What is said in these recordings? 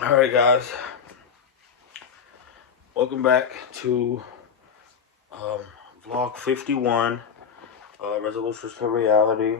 Alright guys, welcome back to vlog 51, Resolutions to Reality.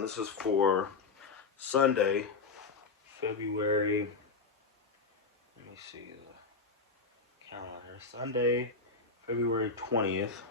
This is for Sunday, February, let me see the calendar, Sunday, February 20th.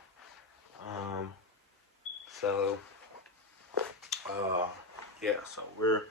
Yeah, so we're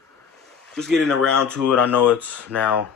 just getting around to it. I know it's now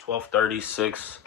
12:36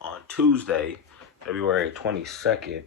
on Tuesday, February 22nd.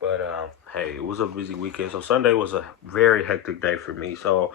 But hey, it was a busy weekend. So Sunday was a very hectic day for me. So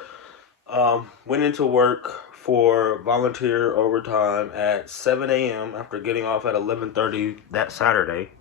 went into work for volunteer overtime at 7 a.m. after getting off at 11:30 that Saturday.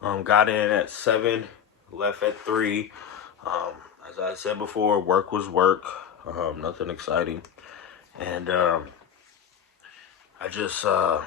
Got in at 7, left at 3. As I said before, work was work. Nothing exciting. And I just got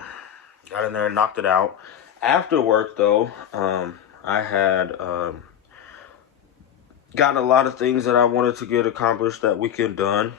in there and knocked it out. After work, though, I had gotten a lot of things that I wanted to get accomplished that weekend done.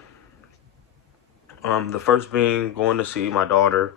The first being going to see my daughter,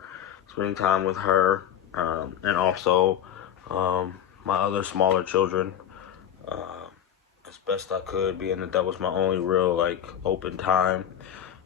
spending time with her, and also my other smaller children as best I could, being that that was my only real open time.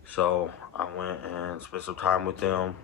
So I went and spent some time with them.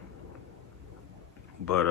But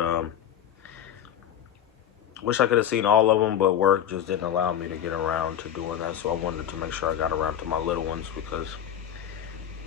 wish I could have seen all of them, but work just didn't allow me to get around to doing that. So I wanted to make sure I got around to my little ones because,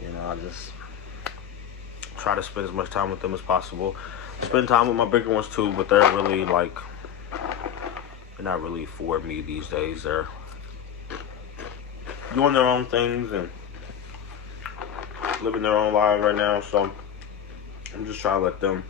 I just try to spend as much time with them as possible. Spend time with my bigger ones too, but they're really they're not really for me these days. They're doing their own things and living their own lives right now. So I'm just trying to let them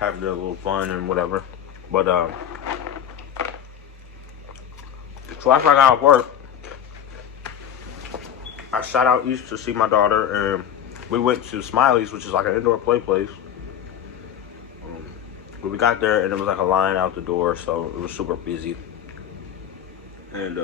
have their little fun and whatever. But so after I got off work, I shot out east to see my daughter, and we went to Smiley's, which is like an indoor play place. But we got there and there was like a line out the door, so it was super busy. And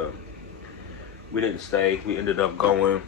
we didn't stay. We ended up going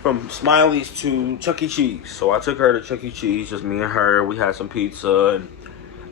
from Smiley's to Chuck E. Cheese. So I took her to Chuck E. Cheese, just me and her. We had some pizza, and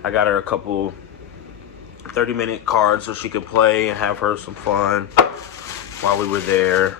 I got her a couple 30-minute cards so she could play and have her some fun while we were there.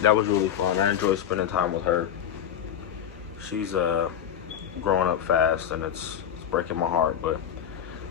That was really fun. I enjoyed spending time with her. She's growing up fast, and it's breaking my heart, but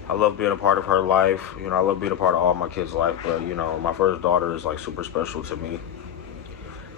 I love being a part of her life. I love being a part of all my kids' life, but my first daughter is super special to me.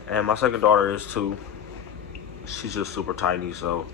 And my second daughter is too. She's just super tiny, so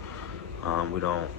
we don't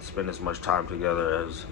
spend as much time together as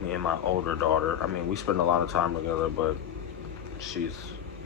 me and my older daughter. I mean, we spend a lot of time together, but she's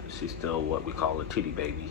still what we call a titty baby,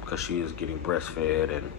because she is getting breastfed and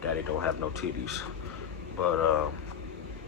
daddy don't have no titties. But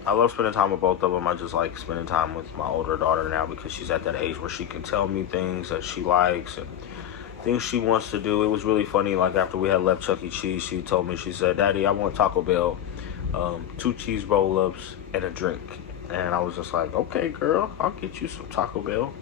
I love spending time with both of them. I just like spending time with my older daughter now because she's at that age where she can tell me things that she likes and things she wants to do. It was really funny, after we had left Chuck E. Cheese, she told me, she said, "Daddy, I want Taco Bell, 2 cheese roll-ups and a drink." And I was just like, "Okay, girl, I'll get you some Taco Bell."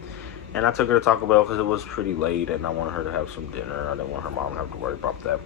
And I took her to Taco Bell because it was pretty late and I wanted her to have some dinner. I didn't want her mom to have to worry about that.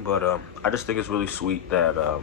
But I just think it's really sweet that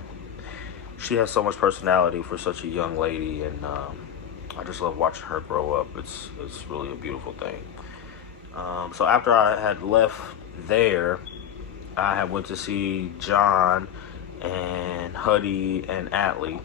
she has so much personality for such a young lady, and I just love watching her grow up. It's really a beautiful thing. So after I had left there, I had went to see John and Huddy and Atlee,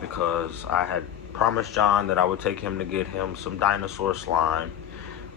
because I had promised John that I would take him to get him some dinosaur slime.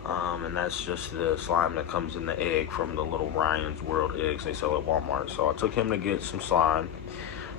And that's just the slime that comes in the egg from the little Ryan's World eggs they sell at Walmart. So I took him to get some slime.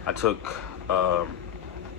I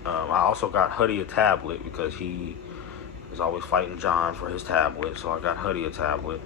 also got Huddy a tablet because he is always fighting John for his tablet. So I got Huddy a tablet.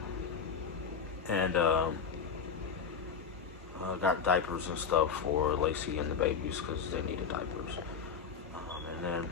And I got diapers and stuff for Lacey and the babies because they needed diapers. And then,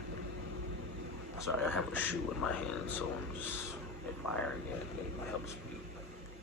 sorry, I have a shoe in my hand, so I'm just admiring it. It helps me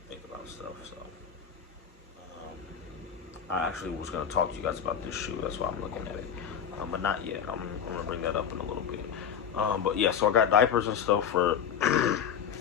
think about stuff. So I actually was going to talk to you guys about this shoe. That's why I'm looking at it. But not yet. I'm going to bring that up in a little bit. But yeah, so I got diapers and stuff for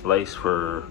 Lace for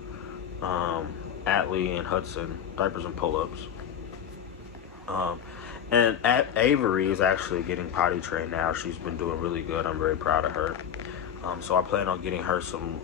Atlee and Hudson, diapers and pull-ups. And Avery is actually getting potty trained now. She's been doing really good. I'm very proud of her. So I plan on getting her some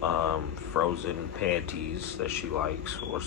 frozen panties that she likes, or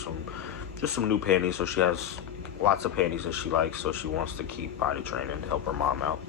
just some new panties. So she has lots of panties that she likes. So she wants to keep potty training to help her mom out.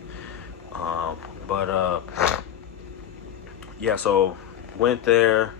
Yeah. So went there.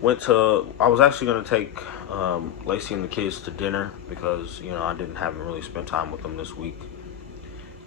I was actually gonna take Lacey and the kids to dinner because I haven't really spent time with them this week,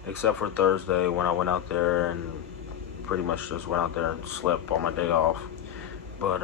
except for Thursday when I went out there and pretty much just went out there and slept on my day off. But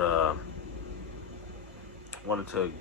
wanted to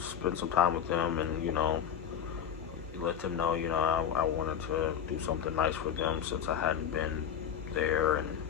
spend some time with them and let them know I wanted to do something nice for them since I hadn't been there and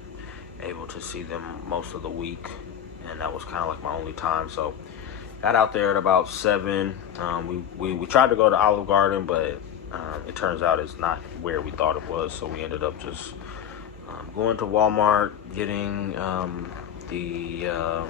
able to see them most of the week, and that was kind of like my only time. So got out there at about 7. We tried to go to Olive Garden, but it turns out it's not where we thought it was. So we ended up just going to Walmart, getting the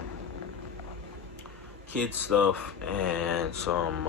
kids stuff, and some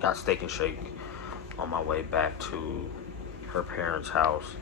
got Steak and Shake on my way back to her parents' house.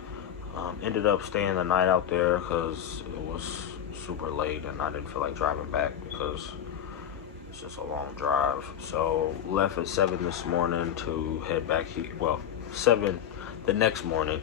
Ended up staying the night out there because it was super late and I didn't feel like driving back because it's just a long drive. So left at 7 this morning to head back here. Well, 7 the next morning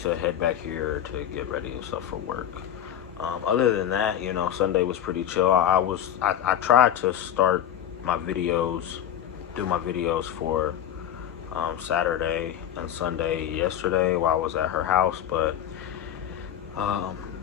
to head back here to get ready and stuff for work. Other than that, Sunday was pretty chill. I tried to start my videos, do my videos for Saturday and Sunday yesterday while I was at her house, but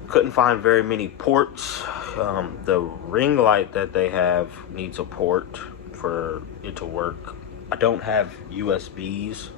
couldn't find very many ports. The ring light that they have needs a port for it to work. I don't have USBs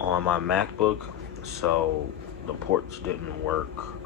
on my MacBook, so the ports didn't work,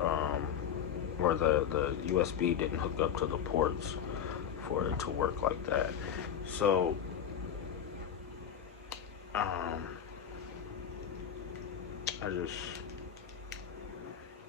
or the USB didn't hook up to the ports for it to work like that. So I just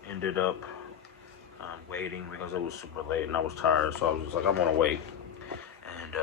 ended up waiting because it was super late and I was tired, so I was just like, I'm gonna wait, and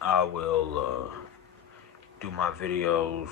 I will do my videos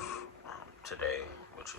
today, which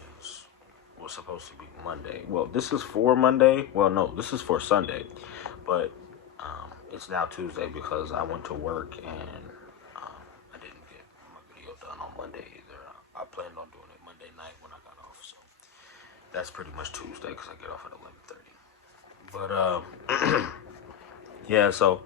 was supposed to be Monday. Well, this is for Monday. Well, no, this is for Sunday, but it's now Tuesday because I went to work and I didn't get my video done on Monday either. I planned on doing it Monday night when I got off, so that's pretty much Tuesday because I get off at 11:30. But yeah, so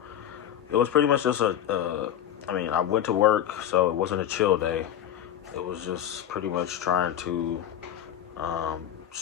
it was pretty much just I went to work, so it wasn't a chill day. It was just pretty much trying to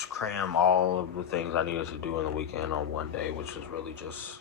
cram all of the things I needed to do in the weekend on one day, which was really just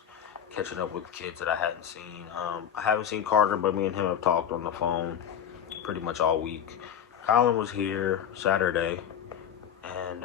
catching up with kids that I hadn't seen. I haven't seen Carter, but me and him have talked on the phone pretty much all week. Colin was here Saturday, and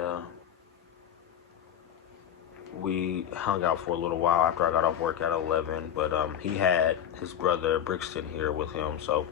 we hung out for a little while after I got off work at 11, but he had his brother Brixton here with him, so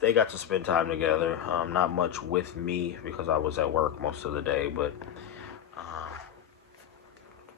they got to spend time together. Not much with me because I was at work most of the day, but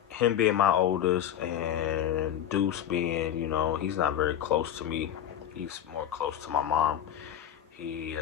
him being my oldest and Deuce being, he's not very close to me. He's more close to my mom. He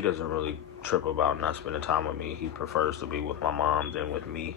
doesn't really trip about not spending time with me. He prefers to be with my mom than with me,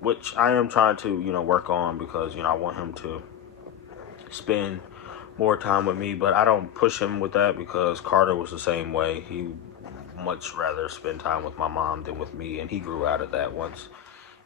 which I am trying to, work on because, I want him to spend more time with me, but I don't push him with that because Carter was the same way. He much rather spend time with my mom than with me, and he grew out of that once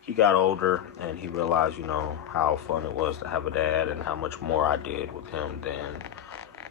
he got older and he realized, how fun it was to have a dad and how much more I did with him than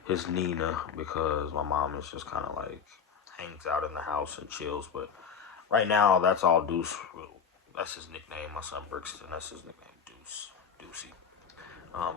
his Nina, because my mom is just kind of like hangs out in the house and chills. But right now, that's all Deuce. That's his nickname. My son Brixton, that's his nickname, Deuce, Deucey.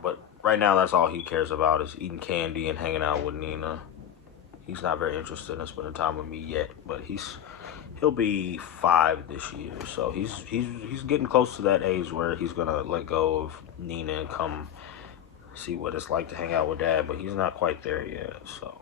But right now, that's all he cares about is eating candy and hanging out with Nina. He's not very interested in spending time with me yet, but he'll be 5 this year, so he's getting close to that age where he's gonna let go of Nina and come see what it's like to hang out with Dad. But he's not quite there yet, so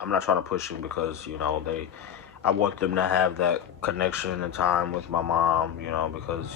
I'm not trying to push him because I want them to have that connection and time with my mom, because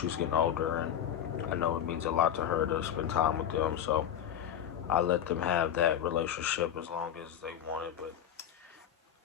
she's getting older and I know it means a lot to her to spend time with them, so I let them have that relationship as long as they want it. But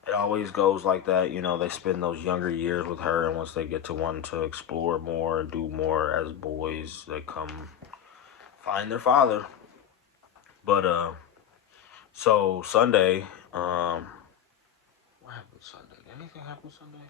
it always goes like that, you know. They spend those younger years with her, and once they get to want to explore more and do more as boys, they come find their father. But so Sunday, what happened Sunday? Did anything happen Sunday?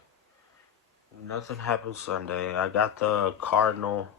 Nothing happened Sunday. I got the Cardinal.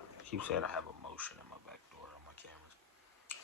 I keep saying I have a motion in my back door on my cameras.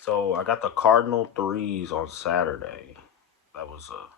So I got the Cardinal threes on Saturday. That was a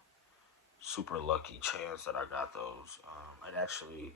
super lucky chance that I got those. It actually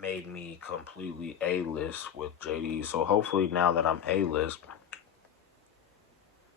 made me completely A-list with JD. So hopefully now that I'm A-list,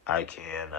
I can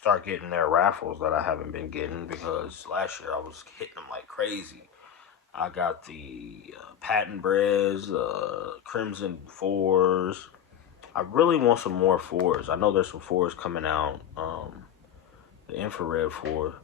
start getting their raffles that I haven't been getting, because last year I was hitting them like crazy. I got the Patent Breads, Crimson Fours. I really want some more fours. I know there's some fours coming out. The infrared four.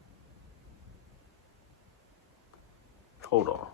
Hold on.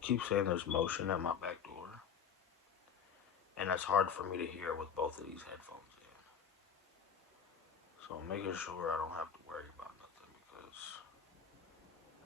Keep saying there's motion at my back door, and that's hard for me to hear with both of these headphones in. So I'm making sure I don't have to worry about nothing, because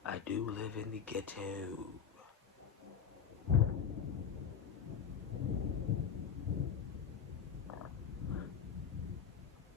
I do live in the ghetto.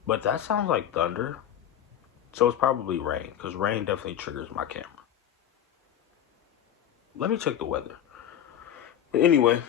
But that sounds like thunder, so it's probably rain, because rain definitely triggers my camera. Let me check the weather. But anyway,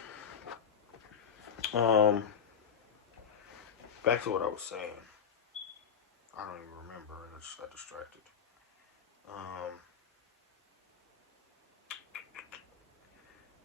back to what I was saying. I don't even remember, and I just got distracted.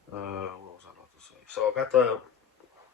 What was I about to say? So I got the,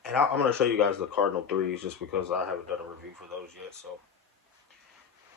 and I'm gonna show you guys the Cardinal threes just because I haven't done a review for those yet. So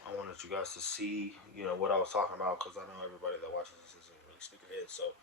I wanted you guys to see, you know, what I was talking about, because I know everybody that watches this isn't really sneakerhead, so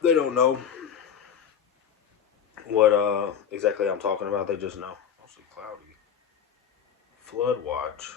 they don't know what exactly I'm talking about. They just know. Mostly cloudy. Flood watch.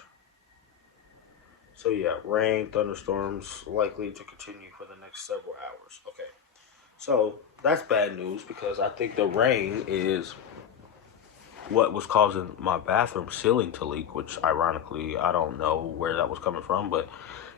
So yeah, rain, thunderstorms likely to continue for the next several hours. Okay. So that's bad news, because I think the rain is what was causing my bathroom ceiling to leak, which ironically I don't know where that was coming from, but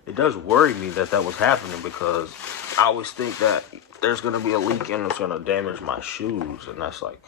it does worry me that that was happening, because I always think that there's going to be a leak and it's going to damage my shoes, and that's like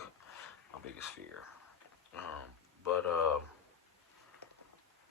my biggest fear.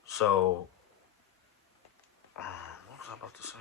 So what was I about to say?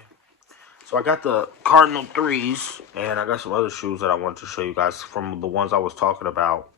So I got the Cardinal threes, and I got some other shoes that I wanted to show you guys from the ones I was talking about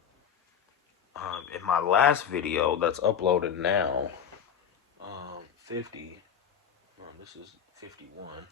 in my last video that's uploaded now. 50. This is 51.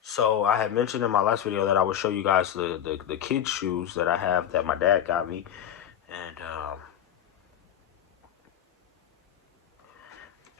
So I had mentioned in my last video that I would show you guys the kids shoes that I have that my dad got me,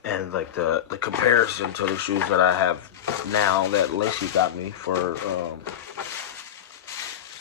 and like the comparison to the shoes that I have now that Lacey got me for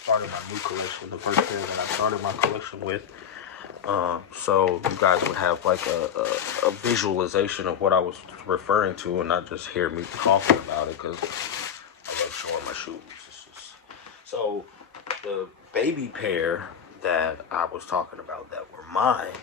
starting my new collection, the first pair that I started my collection with. So you guys would have like a visualization of what I was referring to, and not just hear me talking about it, because I love showing my shoes. So the baby pair that I was talking about that were mine,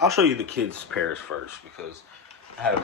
I'll show you the kids' pairs first, because I have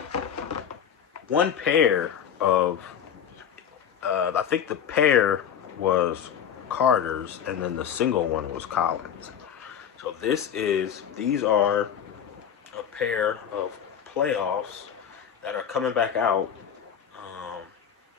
one pair of, I think the pair was Carter's, and then the single one was Collins. So these are a pair of playoffs that are coming back out.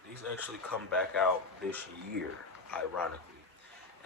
These actually come back out this year, ironically.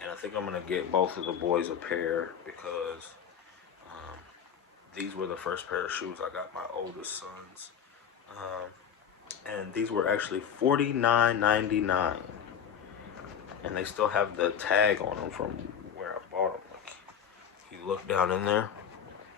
And I think I'm going to get both of the boys a pair, because these were the first pair of shoes I got my oldest sons. And these were actually $49.99. And they still have the tag on them from where I bought them. Like, you look down in there,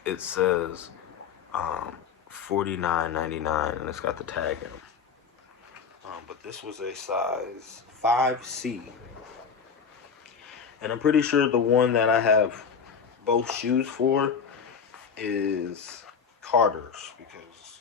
it says $49.99, and it's got the tag in them. But this was a size 5C. And I'm pretty sure the one that I have both shoes for is Carter's, because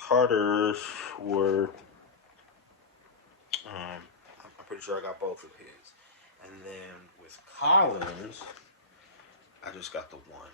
Carter's were, I'm pretty sure I got both of his. And then with Collins, I just got the one.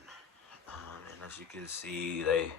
And as you can see, they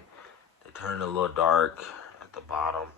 turned a little dark at the bottom.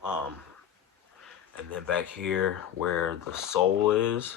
And then back here where the sole is,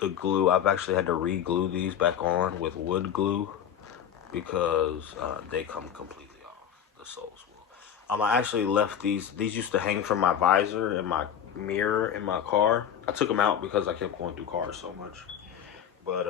the glue, I've actually had to re-glue these back on with wood glue because they come completely off, the soles will. I actually left these used to hang from my visor and my mirror in my car. I took them out because I kept going through cars so much. But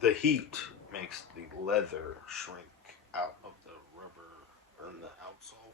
the heat makes the leather shrink out of the rubber and the outsole.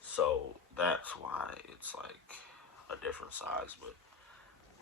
So that's why it's like a different size. But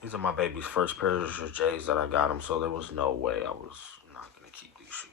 these are my baby's first pair of J's that I got him, so there was no way I was not going to keep these shoes.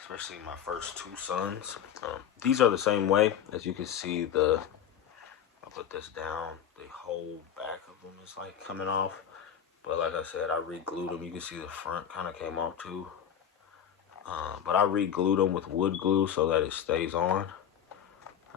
Especially my first two sons. These are the same way. As you can see, I'll put this down, the whole back of them is like coming off. But like I said, I re-glued them. You can see the front kind of came off too. But I re-glued them with wood glue so that it stays on.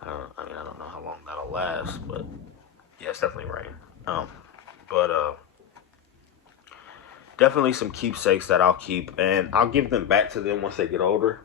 I don't know how long that'll last, but yeah, it's definitely rain. But definitely some keepsakes that I'll keep, and I'll give them back to them once they get older,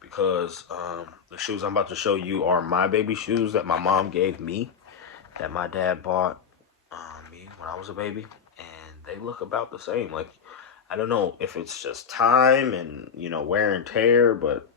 because the shoes I'm about to show you are my baby shoes that my mom gave me, that my dad bought me when I was a baby, and they look about the same. Like, I don't know if it's just time and, you know, wear and tear, but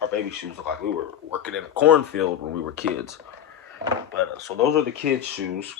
our baby shoes look like we were working in a cornfield when we were kids. But so those are the kids' shoes,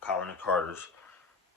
Colin and Carter's.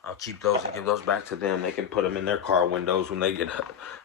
I'll keep those and give those back to them. They can put them in their car windows when they get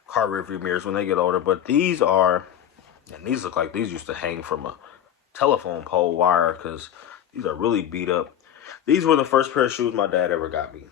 car rearview mirrors when they get older. But these are, and these look like these used to hang from a telephone pole wire, because these are really beat up. These were the first pair of shoes my dad ever got me.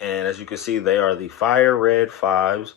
And as you can see, they are the fire red 5s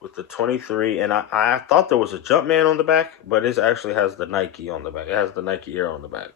with the 23. And I thought there was a Jumpman on the back, but it actually has the Nike on the back. It has the Nike Air on the back.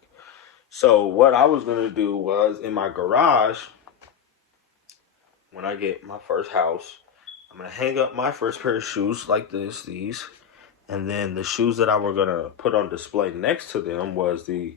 So what I was going to do was, in my garage, when I get my first house, I'm going to hang up my first pair of shoes like these. And then the shoes that I were going to put on display next to them was the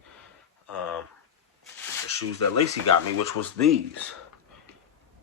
shoes that Lacey got me, which was these.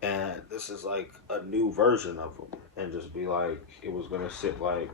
And this is like a new version of them. And just be like, it was going to sit like,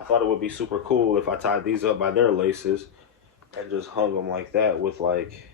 I thought it would be super cool if I tied these up by their laces and just hung them like that with like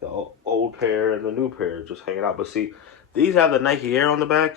the old pair and the new pair just hanging out. But see, these have the Nike Air on the back,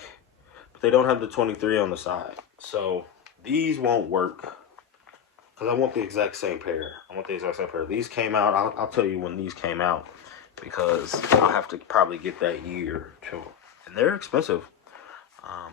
but they don't have the 23 on the side. So these won't work, because I want the exact same pair. These came out, I'll tell you when these came out, because I'll have to probably get that year too. And they're expensive.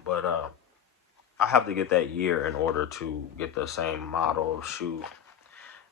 But I have to get that year in order to get the same model of shoe.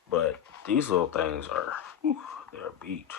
But these little things are, they're beat.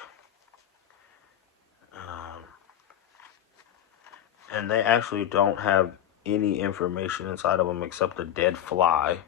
And they actually don't have any information inside of them except a dead fly.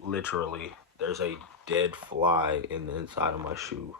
Literally, there's a dead fly in the inside of my shoe.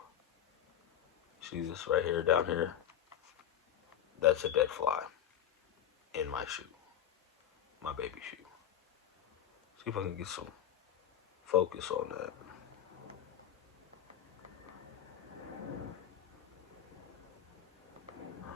See this right here, down here? That's a dead fly in my shoe. My baby shoe. See if I can get some focus on that.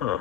Huh.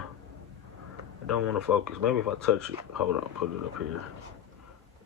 I don't want to focus. Maybe if I touch it. Hold on, put it up here.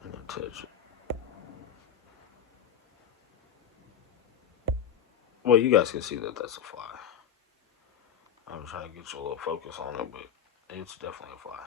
And then touch it. Well, you guys can see that that's a fly. I'm trying to get you a little focus on it, but it's definitely a fly.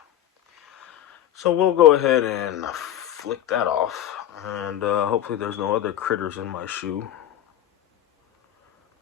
So we'll go ahead and flick that off. And hopefully there's no other critters in my shoe.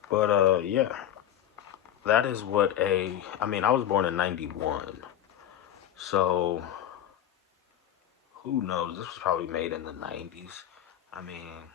But yeah. That is what I was born in 91. So, who knows? This was probably made in the 90s. I mean,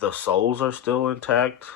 the soles are still intact.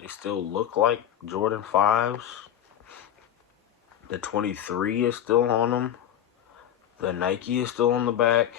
They still look like Jordan 5s. The 23 is still on them. The Nike is still on the back.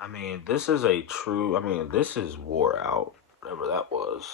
I mean, this is this is wore out, whatever that was.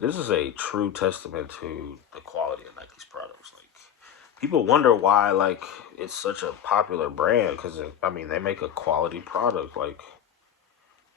This is a true testament to the quality of Nike's products. Like, people wonder why, like, it's such a popular brand. Because, I mean, they make a quality product. Like,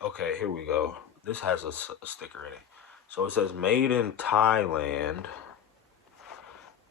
okay, here we go. This has a sticker in it. So it says made in Thailand.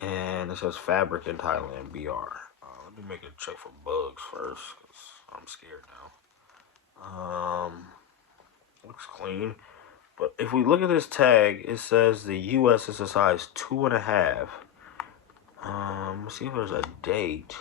And it says fabric in Thailand, BR. Let me make a check for bugs first, because I'm scared now. Looks clean. But if we look at this tag, it says the US is a size 2.5. Let's see if there's a date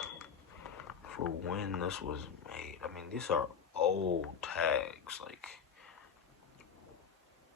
for when this was made. I mean, these are old tags, like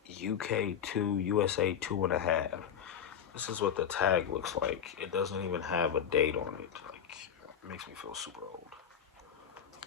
UK 2, USA 2.5. This is what the tag looks like. It doesn't even have a date on it. Like, it makes me feel super old.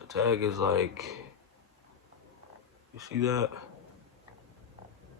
The tag is like, you see that?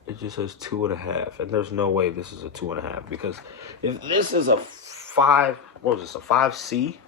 It just says 2.5, and there's no way this is a 2.5, because if this is a 5, what was this, a 5C?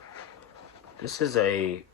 This is a,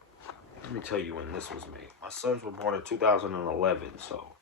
let me tell you when this was made. My sons were born in 2011, so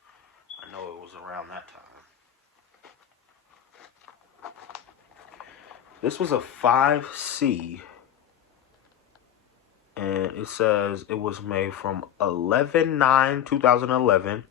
I know it was around that time. This was a 5C, and it says it was made from 11/9/2011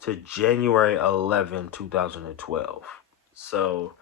to January 11, 2012. So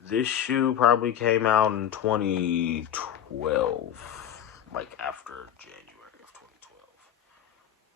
this shoe probably came out in 2012, like after January of 2012.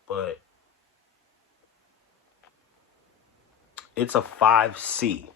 But it's a 5C.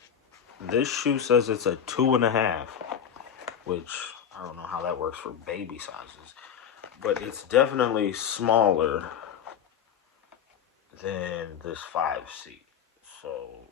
This shoe says it's a 2.5, which I don't know how that works for baby sizes, but it's definitely smaller than this 5C. So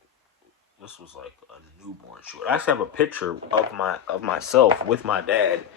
this was like a newborn shoe. I actually have a picture of myself with my dad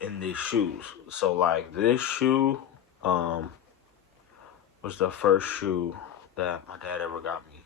in these shoes. So like this shoe was the first shoe that my dad ever got me.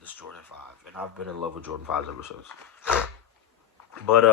This Jordan 5, and I've been in love with Jordan 5s ever since. But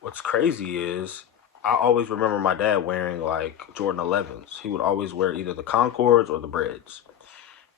what's crazy is I always remember my dad wearing like Jordan 11s. He would always wear either the Concords or the Breds.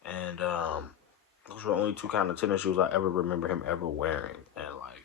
And those were the only two kind of tennis shoes I ever remember him ever wearing. And like,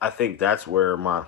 I think that's where my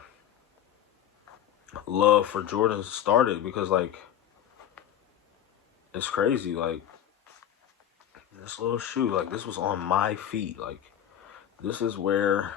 love for Jordans started, because like, it's crazy. Like, this little shoe, like, this was on my feet. Like, this is where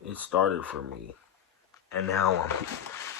it started for me. And now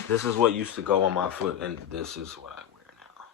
this is what used to go on my foot, and this is what I wear now.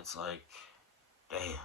It's like, damn.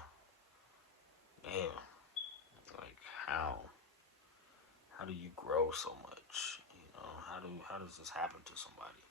Like, how do you grow so much? You know, how does this happen to somebody?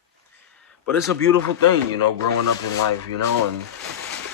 But it's a beautiful thing, you know, growing up in life, you know, and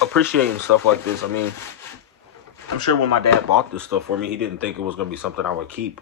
appreciating stuff like this. I mean, I'm sure when my dad bought this stuff for me, he didn't think it was going to be something I would keep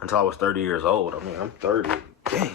until I was 30 years old. I mean, I'm 30. Dang,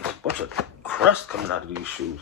there's a bunch of crust coming out of these shoes.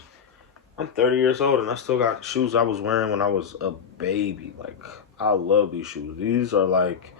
I'm 30 years old, and I still got shoes I was wearing when I was a baby. Like, I love these shoes. These are like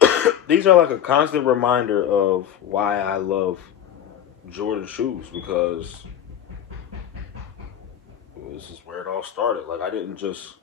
a constant reminder of why I love Jordan shoes, because this is where it all started. Like, I didn't just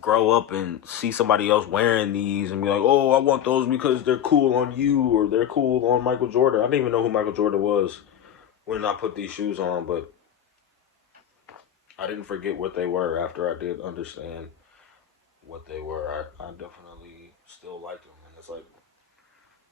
grow up and see somebody else wearing these and be like, oh, I want those because they're cool on you or they're cool on Michael Jordan. I didn't even know who Michael Jordan was when I put these shoes on, but I didn't forget what they were after I did understand what they were. I definitely still liked them, and it's like,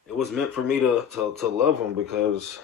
it was meant for me to love them, because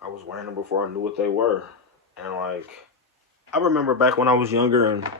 I was wearing them before I knew what they were. And like, I remember back when I was younger and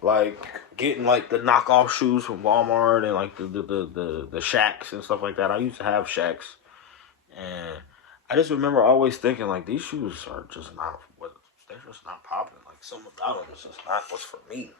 like getting like the knockoff shoes from Walmart and like the Shacks and stuff like that. I used to have Shacks, and I just remember always thinking like, these shoes are just not what, they're just not popping. Like, something about them is just not what's for me.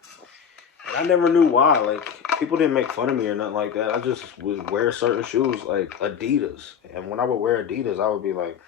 And I never knew why. Like, people didn't make fun of me or nothing like that. I just would wear certain shoes like Adidas, and when I would wear Adidas, I would be like,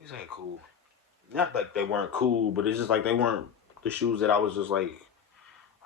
these ain't cool. Not like they weren't cool, but it's just like they weren't the shoes that I was just like,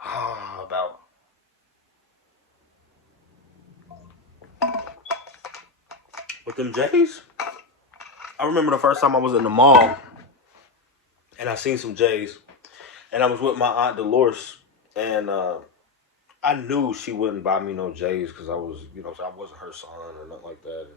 about. But them J's, I remember the first time I was in the mall and I seen some J's, and I was with my aunt Dolores, and I knew she wouldn't buy me no J's because I was, so I wasn't her son or nothing like that. And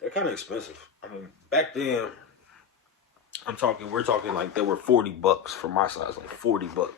they're kind of expensive. I mean, back then, we're talking like they were $40 for my size, like $40.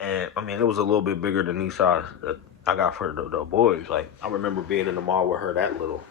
And I mean, it was a little bit bigger than these size that I got for the boys. Like, I remember being in the mall with her that little.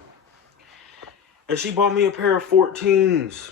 And she bought me a pair of 14s.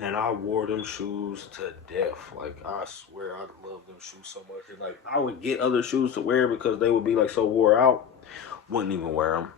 And I wore them shoes to death. Like, I swear I love them shoes so much. And like, I would get other shoes to wear because they would be like so wore out. Wouldn't even wear them.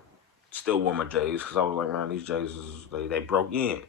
Still wore my J's because I was like, man, these J's, they broke in.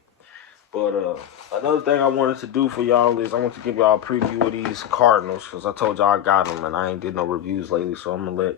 But another thing I wanted to do for y'all is I want to give y'all a preview of these Cardinals because I told y'all I got them and I ain't did no reviews lately. So I'm going to let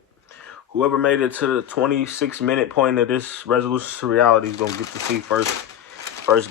whoever made it to the 26-minute point of this Resolution to Reality is going to get to see first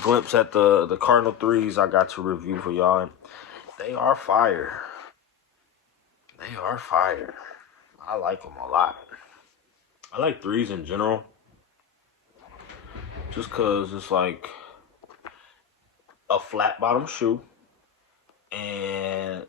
glimpse at the Cardinal threes I got to review for y'all. And they are fire. They are fire. I like them a lot. I like threes in general. Just because it's like a flat bottom shoe. And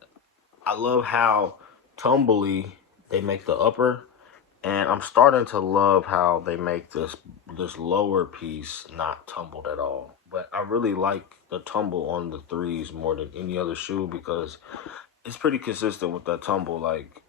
I love how tumbly they make the upper. And I'm starting to love how they make this lower piece not tumbled at all. But I really like the tumble on the threes more than any other shoe because it's pretty consistent with that tumble. Like,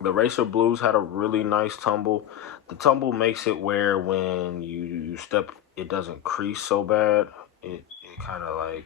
the Racer Blues had a really nice tumble. The tumble makes it where when you step, it doesn't crease so bad. It kind of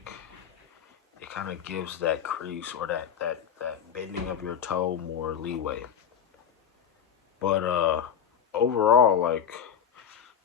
gives that crease or that bending of your toe more leeway. But overall, like,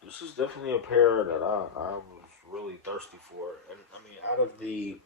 this is definitely a pair that I was really thirsty for. And I mean, out of the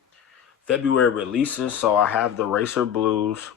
February releases, so I have the Racer Blues,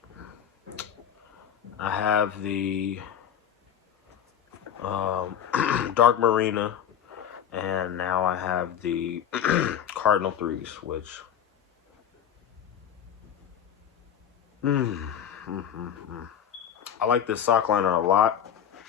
I have the Dark Marina, and now I have the Cardinal threes, which I like this sock liner a lot.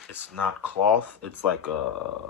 It's not cloth. It's like a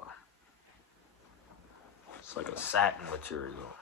satin material.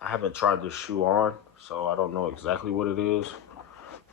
I haven't tried this shoe on, so I don't know exactly what it is,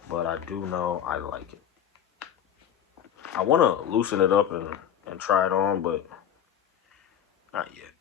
but I do know I like it. I want to loosen it up and try it on, but not yet.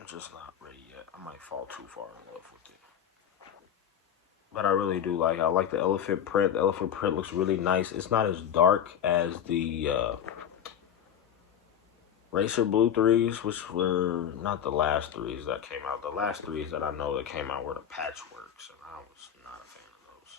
I'm just not ready yet. I might fall too far in love with it. But I really do I like the elephant print. The elephant print looks really nice. It's not as dark as the Racer Blue threes, which were not the last threes that came out. The last threes that I know that came out were the patchworks, and I was not a fan of those.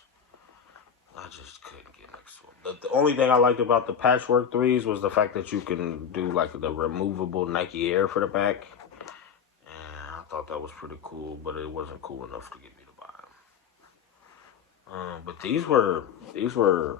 I just couldn't get next to them. The only thing I liked about the patchwork threes was the fact that you can do like the removable Nike Air for the back. And I thought that was pretty cool, but it wasn't cool enough to get me to buy them. But these were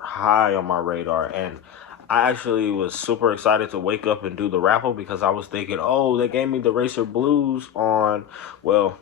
high on my radar, and I actually was super excited to wake up and do the raffle because I was thinking, oh, they gave me the Racer Blues on, well,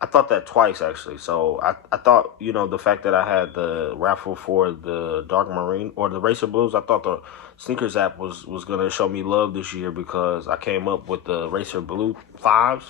I thought that twice actually. So I thought, the fact that I had the raffle for the Dark Marine or the Racer Blues, I thought the Sneakers app was going to show me love this year because I came up with the Racer Blue 5s.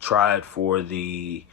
Tried for the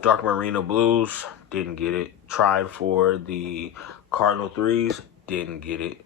Dark Marina Blues, didn't get it. Tried for the Cardinal 3s, didn't get it.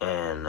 And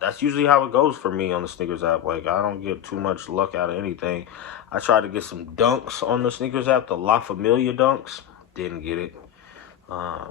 that's usually how it goes for me on the Sneakers app. Like, I don't get too much luck out of anything. I tried to get some dunks on the Sneakers app, the La Familia dunks, didn't get it.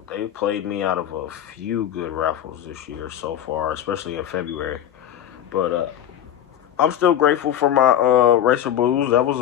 They played me out of a few good raffles this year so far, especially in February. But I'm still grateful for my Racer Blues. That was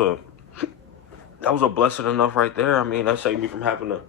a blessing enough right there. I mean, that saved me from having to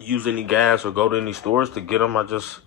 use any gas or go to any stores to get them. I just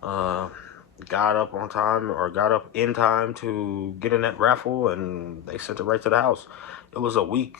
got up on time or got up in time to get in that raffle, and they sent it right to the house. It was a week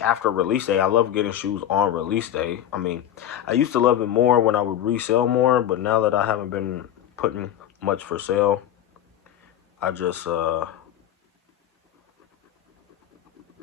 after release day. I love getting shoes on release day. I mean, I used to love it more when I would resell more, but now that I haven't been putting much for sale, I just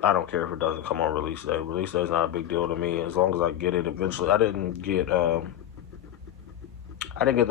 I don't care if it doesn't come on release day. Release day is not a big deal to me as long as I get it eventually. I didn't get the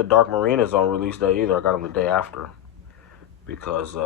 Dark Marinas on release day either. I got them the day after because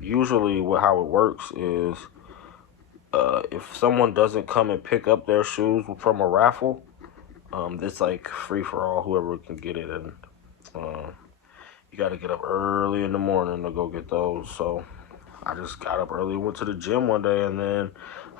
usually how it works is if someone doesn't come and pick up their shoes from a raffle, it's like free for all, whoever can get it. And you got to get up early in the morning to go get those. So I just got up early, went to the gym one day, and then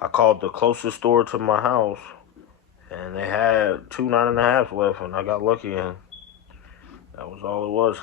I called the closest store to my house, and they had 2 9.5s left, and I got lucky, and that was all it was.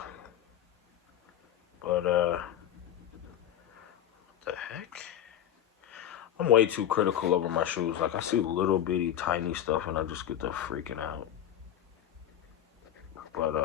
But what the heck? I'm way too critical over my shoes. Like, I see little bitty tiny stuff and I just get to freaking out. But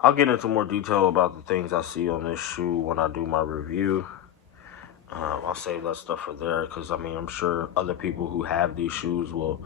I'll get into more detail about the things I see on this shoe when I do my review. I'll save that stuff for there because, I mean, I'm sure other people who have these shoes will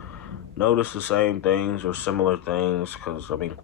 notice the same things or similar things because, I mean,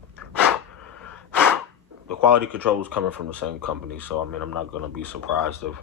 the quality control is coming from the same company. So, I mean, I'm not going to be surprised if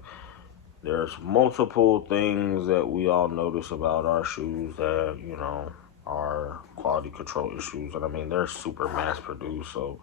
there's multiple things that we all notice about our shoes that, you know, are quality control issues. And I mean, they're super mass produced, so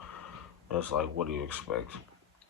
it's like, what do you expect?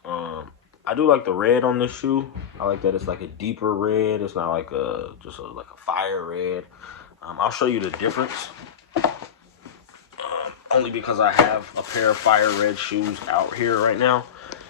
I do like the red on this shoe. I like that it's like a deeper red. It's not like just like a fire red. I'll show you the difference. Only because I have a pair of fire red shoes out here right now.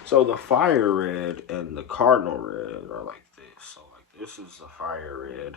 So the fire red and the cardinal red are like this. So like this is the fire red,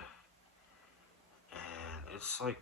and it's like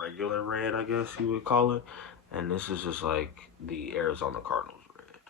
regular red, I guess you would call it. And this is just like the Arizona Cardinals red,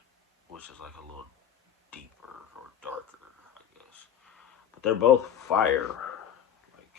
which is like a little deeper or darker, I guess. But they're both fire. Like,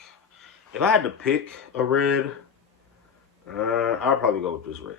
if I had to pick a red, I'd probably go with this red.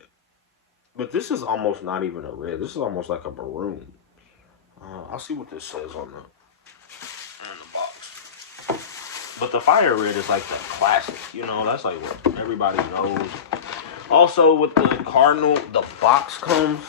But this is almost not even a red. This is almost like a maroon. I'll see what this says on the box. But the fire red is like the classic. You know, that's like what everybody knows. Also, with the Cardinal, the box comes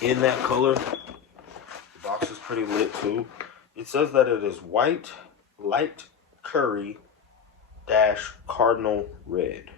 in that color. The box is pretty lit too. It says that it is white, light curry, dash cardinal red.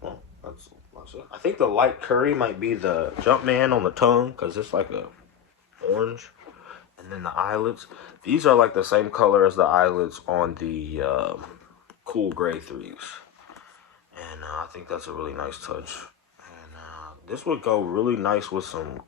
Well, that's it. I think the light curry might be the Jumpman on the tongue because it's like a orange. And then the eyelets. These are like the same color as the eyelets on the cool gray 3s. And I think that's a really nice touch. And this would go really nice with some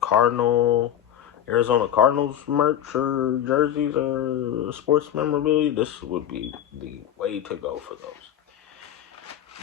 Arizona Cardinals merch or jerseys or sports memorabilia. This would be the way to go for those.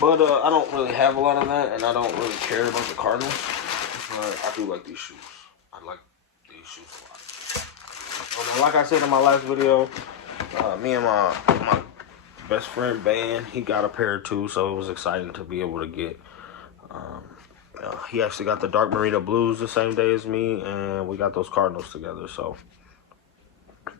But I don't really have a lot of that, and I don't really care about the Cardinals. But I do like these shoes. I like these shoes a lot. Like I said in my last video, me and my best friend Ban, he got a pair too, so it was exciting to be able to get. He actually got the dark Marina Blues the same day as me, and we got those Cardinals together. So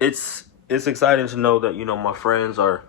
it's exciting to know that, you know, my friends are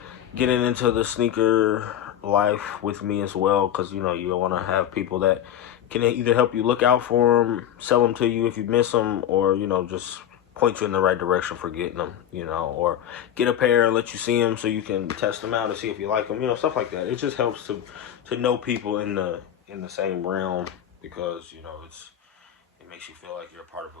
getting into the sneaker life with me as well, because, you know, you want to have people that can either help you look out for them, sell them to you if you miss them, or, you know, just point you in the right direction for getting them, you know, or get a pair and let you see them so you can test them out and see if you like them, you know, stuff like that. It just helps to know people in the same realm, because, you know, it makes you feel like you're a part of a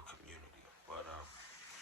community. But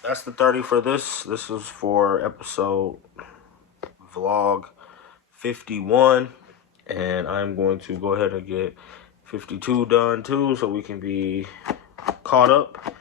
that's the 30 for this. This is for episode vlog 51, and I'm going to go ahead and get 52 done too, so we can be caught up.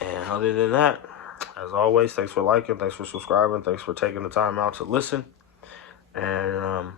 And other than that, as always, thanks for liking, thanks for subscribing, thanks for taking the time out to listen. And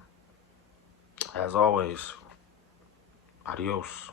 as always, adios.